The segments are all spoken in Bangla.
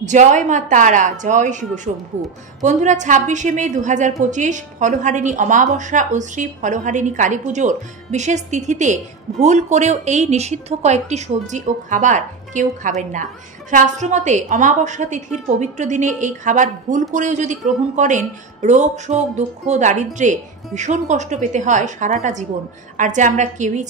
জয় মা তারা, জয় শিবশম্ভু। বন্ধুরা, ২৬শে মে ২০২৫ ফলহারিণী অমাবস্যা ও শ্রী ফলহারিণী কালী পুজোর বিশেষ তিথিতে ভুল করেও এই নিষিদ্ধ কয়েকটি সবজি ও খাবার কেউ খাবেন না। শাস্ত্রমতে অমাবস্যা তিথির পবিত্র দিনে এই খাবার ভুল করেও যদি গ্রহণ করেন, রোগ শোক দুঃখ দারিদ্র্যে ভীষণ কষ্ট পেতে হয় সারাটা জীবন, আর যা আমরা কেউই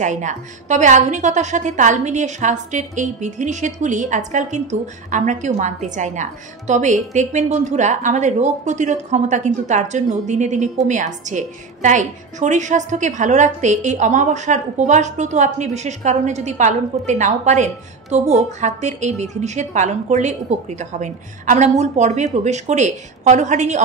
চাই না। তবে আধুনিকতার সাথে তাল মিলিয়ে শাস্ত্রের এই বিধিনিষেধগুলি আজকাল কিন্তু আমরা কেউ মানতে চাই না। তবে দেখবেন বন্ধুরা, আমাদের রোগ প্রতিরোধ ক্ষমতা কিন্তু তার জন্য দিনে দিনে কমে আসছে। তাই শরীর স্বাস্থ্যকে ভালো রাখতে এই অমাবস্যার উপবাস ব্রত আপনি বিশেষ কারণে যদি পালন করতে নাও পারেন, তবুও খাদ্যের এই বিধিনিষেধ পালন করলে উপকৃত হবেন। আমরা মূল পর্বে প্রবেশ করে ফলহারিণী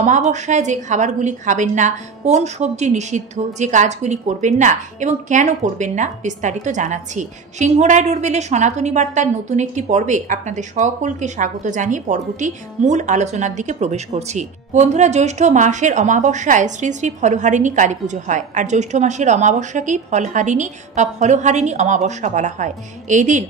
অমাবস্যায় যে খাবারগুলি খাবেন না, কোন সবজি নিষিদ্ধ, যে কাজগুলি করবেন না এবং কেন করবেন না বিস্তারিত জানাচ্ছি। সিংহরায় ডোরবেলে সনাতনী বার্তার নতুন একটি পর্বে আপনাদের সকলকে স্বাগত জানিয়ে পর্বটি মূল আলোচনার দিকে প্রবেশ করছি। বন্ধুরা, জ্যৈষ্ঠ মাসের অমাবস্যায় শ্রী শ্রী ফলহারিণী কালী পুজো হয়, আর জ্যৈষ্ঠ মাসের অমাবস্যাকেই ফলহারিণী বা ফলহারিণী অমাবস্যা বলা হয়। এই দিন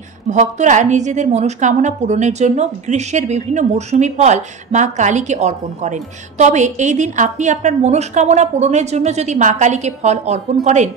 ভক্তরা নিজেদের মনস্কামনা পূরণের জন্য গ্রীষ্মের বিভিন্ন মৌসুমি ফল মা কালীকে অর্পণ করেন। তবে এই দিন আপনি আপনার মনস্কামনা পূরণের জন্য যদি মা কালীকে ফল অর্পণ করেন,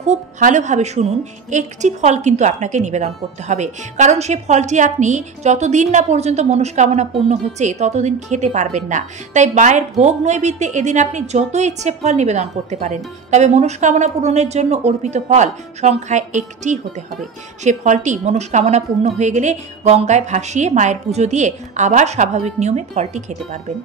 খুব ভালোভাবে শুনুন, একটি ফল কিন্তু আপনাকে নিবেদন করতে হবে, কারণ সে ফলটি আপনি যতদিন না পর্যন্ত মনস্কামনা পূর্ণ হচ্ছে ততদিন খেতে পারবেন না। তাই মায়ের ভোগ নৈবেদ্যে এদিন আপনি যত ইচ্ছে ফল নিবেদন করতে পারেন, তবে মনস্কামনা পূরণের জন্য অর্পিত ফল সংখ্যায় একটি হতে হবে। সে ফলটি মনস্কামনা পূর্ণ হয়ে গেলে গঙ্গায় ভাসিয়ে মায়ের পুজো দিয়ে আবার স্বাভাবিক নিয়মে ফলটি খেতে পারবেন।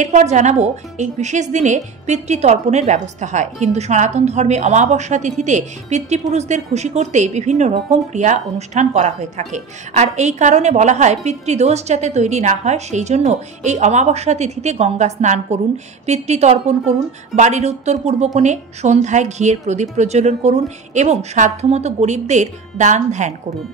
এরপর জানাবো, এই বিশেষ দিনে পিতৃতর্পণের ব্যবস্থা হয়। হিন্দু সনাতন ধর্মে অমাবস্যা তিথিতে পিতৃপুরুষদের খুশি করতে বিভিন্ন রকম ক্রিয়া অনুষ্ঠান করা হয়ে থাকে, আর এই কারণে বলা হয় পিতৃদোষ যাতে তৈরি না হয়, সেই জন্য এই অমাবস্যা তিথিতে গঙ্গা স্নান করুন, পিতৃতর্পণ করুন, বাড়ির উত্তর পূর্ব কোণে সন্ধ্যায় ঘিয়ের প্রদীপ প্রজ্বলন করুন এবং সাধ্যমতো গরিবদের দান ধ্যান করুন।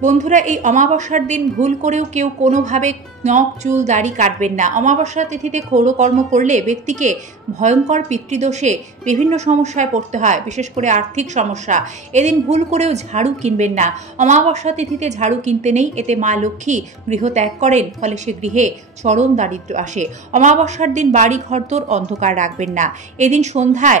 বন্ধুরা, এই অমাবস্যার দিন ভুল করেও কেউ কোনোভাবে নখ চুল দাড়ি কাটবেন না। অমাবস্যা তিথিতে ক্ষৌরকর্ম করলে ব্যক্তিকে ভয়ঙ্কর পিতৃদোষে বিভিন্ন সমস্যায় পড়তে হয়, বিশেষ করে আর্থিক সমস্যা। এদিন ভুল করেও ঝাড়ু কিনবেন না। অমাবস্যা তিথিতে ঝাড়ু কিনতে নেই, এতে মা লক্ষ্মী গৃহ ত্যাগ করেন, ফলে সে গৃহে চরম দারিদ্র্য আসে। অমাবস্যার দিন বাড়ি ঘরদোর অন্ধকার রাখবেন না। এদিন সন্ধ্যায়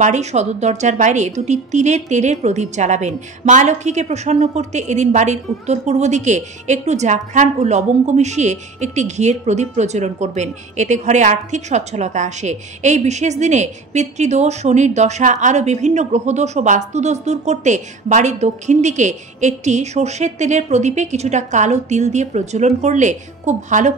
বাড়ির সদর দরজার বাইরে দুটি তিলের তেলের প্রদীপ জ্বালাবেন। মা লক্ষ্মীকে প্রসন্ন করতে এদিন বাড়ির উত্তর পূর্ব দিকে একটু জাফরান ও লবঙ্গ মিশিয়ে একটি ঘিয়ের প্রদীপ প্রজ্বলন করবেন, এতে ঘরে আর্থিক সচ্ছলতা আসে। এই বিশেষ দিনে পিতৃদোষ, শনির দশা, আরও বিভিন্ন গ্রহদোষ ও বাস্তুদোষ দূর করতে বাড়ির দক্ষিণ দিকে একটি সর্ষের তেলের প্রদীপে কিছুটা কালো তিল দিয়ে প্রজ্বলন করলে খুব ভালো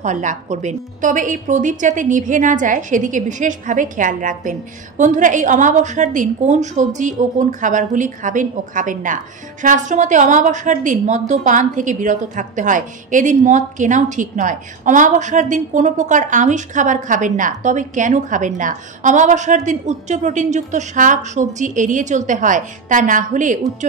ফল লাভ করবেন। তবে এই প্রদীপ যাতে নিভে না যায় সেদিকে বিশেষভাবে খেয়াল রাখবেন। বন্ধুরা, এই অমাবস্যার দিন কোন সবজি ও কোন খাবারগুলি খাবেন ও খাবেন না। শাস্ত্রমতে অমাবস্যার দিন মদ্যপান থেকে বিরত থাকতে হয়। এদিন মদ কেনাও ঠিক নয়। অমাবস্যার দিন কোনো প্রকার আমিষ খাবার খাবেন না। তবে কেন খাবেন না? অমাবস্যার দিন উচ্চ প্রোটিনযুক্ত শাক সবজি এড়িয়ে চলতে হয়, তা না হলে উচ্চ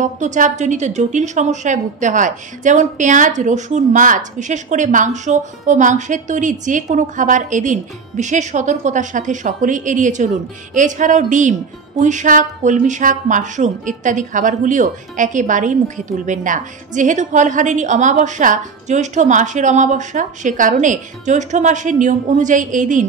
রক্তচাপ জনিত জটিল সমস্যায় ভুগতে হয়। যেমন পেঁয়াজ, রসুন, মাছ, বিশেষ করে মাংস ও মাংসের তৈরি যে কোনো খাবার এদিন বিশেষ সতর্কতার সাথে সকলেই এড়িয়ে চলুন। এছাড়াও ডিম, পুঁই শাক, কলমি শাক, মাশরুম ইত্যাদি খাবারগুলিও একেবারেই মুখে তুলবেন না। যেহেতু ফলহারিণী অমাবস্যা জ্যৈষ্ঠ মাসের অমাবস্যা, সে কারণে জ্যৈষ্ঠ মাসের নিয়ম অনুযায়ী এই দিন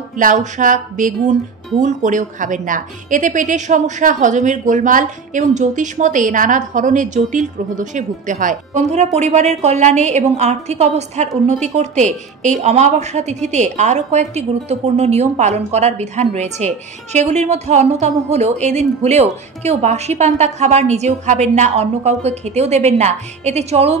লাউ শাক, বেগুন ভুল করেও খাবেন না। এতে পেটের সমস্যা, হজমের গোলমাল এবং জ্যোতিষ মতে নানা ধরনের জটিল গ্রহদোষে ভুগতে হয়। বন্ধুরা, পরিবারের কল্যাণে এবং আর্থিক অবস্থার উন্নতি করতে এই অমাবস্যা তিথিতে আরও কয়েকটি গুরুত্বপূর্ণ নিয়ম পালন করার বিধান রয়েছে। সেগুলির মধ্যে অন্যতম হলো, এদিন ভুলেও কেউ বাসি পান্তা খাবার নিজেও খাবেন না, অন্য কাউকে খেতেও দেবেন না। এতে চরম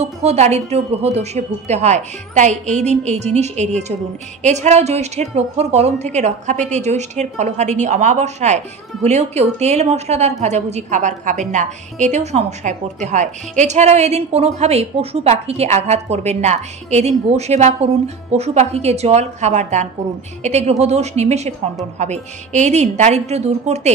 দুঃখ দারিদ্র্য গ্রহদোষে ভুগতে হয়, তাই এই দিন এই জিনিস এড়িয়ে চলুন। এছাড়াও জ্যৈষ্ঠের প্রখর গরম থেকে রক্ষা পেতে জ্যৈষ্ঠের ফলহারিণী অমাবস্যায় ভুলেও কেউ তেল মশলাদার ভাজাভুজি খাবার খাবেন না, এতেও সমস্যায় পড়তে হয়। এছাড়াও এদিন কোনোভাবেই পশু পাখিকে আঘাত করবেন না। এদিন গো সেবা করুন, পশু পাখিকে জল খাবার দান করুন, এতে গ্রহদোষ নিমেষে খণ্ডন হবে। এই দিন দারিদ্র্য দূর করতে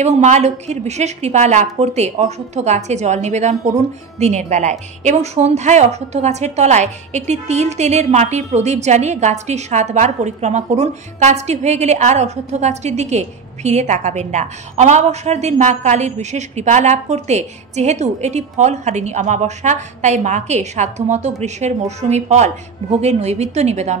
এবং মা লক্ষ্মীর বিশেষ কৃপা লাভ করতে অশ্বত্থ গাছে জল নিবেদন করুন দিনের বেলায়, এবং সন্ধ্যায় অশ্বত্থ গাছের তলায় একটি তেলের মাটির প্রদীপ জ্বালিয়ে গাছটি 7 বার পরিক্রমা করুন। কাজটি হয়ে গেলে আর অশ্বত্থ গাছটির দিকে ফিরে তাকাবেন না। অমাবস্যার দিন মা কালীর বিশেষ কৃপা লাভ করতে, যেহেতু এটি ফলহারিণী অমাবস্যা, তাই মাকে সাধ্যমতো গ্রীষ্মের মরশুমি ফল ভোগের নৈবেদ্য নিবেদন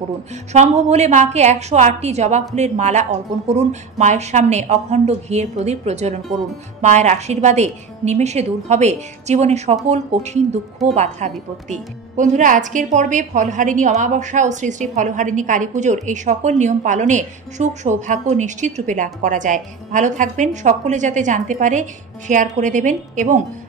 করুন। সম্ভব হলে মাকে 108টি জবা ফুলের মালা অর্পণ করুন। মায়ের সামনে অখণ্ড ঘিয়ের প্রদীপ প্রজ্বলন করুন। মায়ের আশীর্বাদে নিমেষে দূর হবে জীবনে সকল কঠিন দুঃখ, বাধা, বিপত্তি। বন্ধুরা, আজকের পর্বে ফলহারিণী অমাবস্যা ও শ্রী শ্রী ফলহারিণী কালী পুজোর এই সকল নিয়ম পালনে সুখ সৌভাগ্য নিশ্চিত রূপে লাভ করা যায়। ভালো থাকবেন, সকলে যাতে জানতে পারে শেয়ার করে দেবেন এবং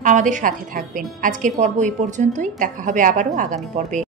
আমাদের সাথে থাকবেন। আজকের পর্ব এই পর্যন্তই, দেখা হবে আবারও আগামী পর্বে।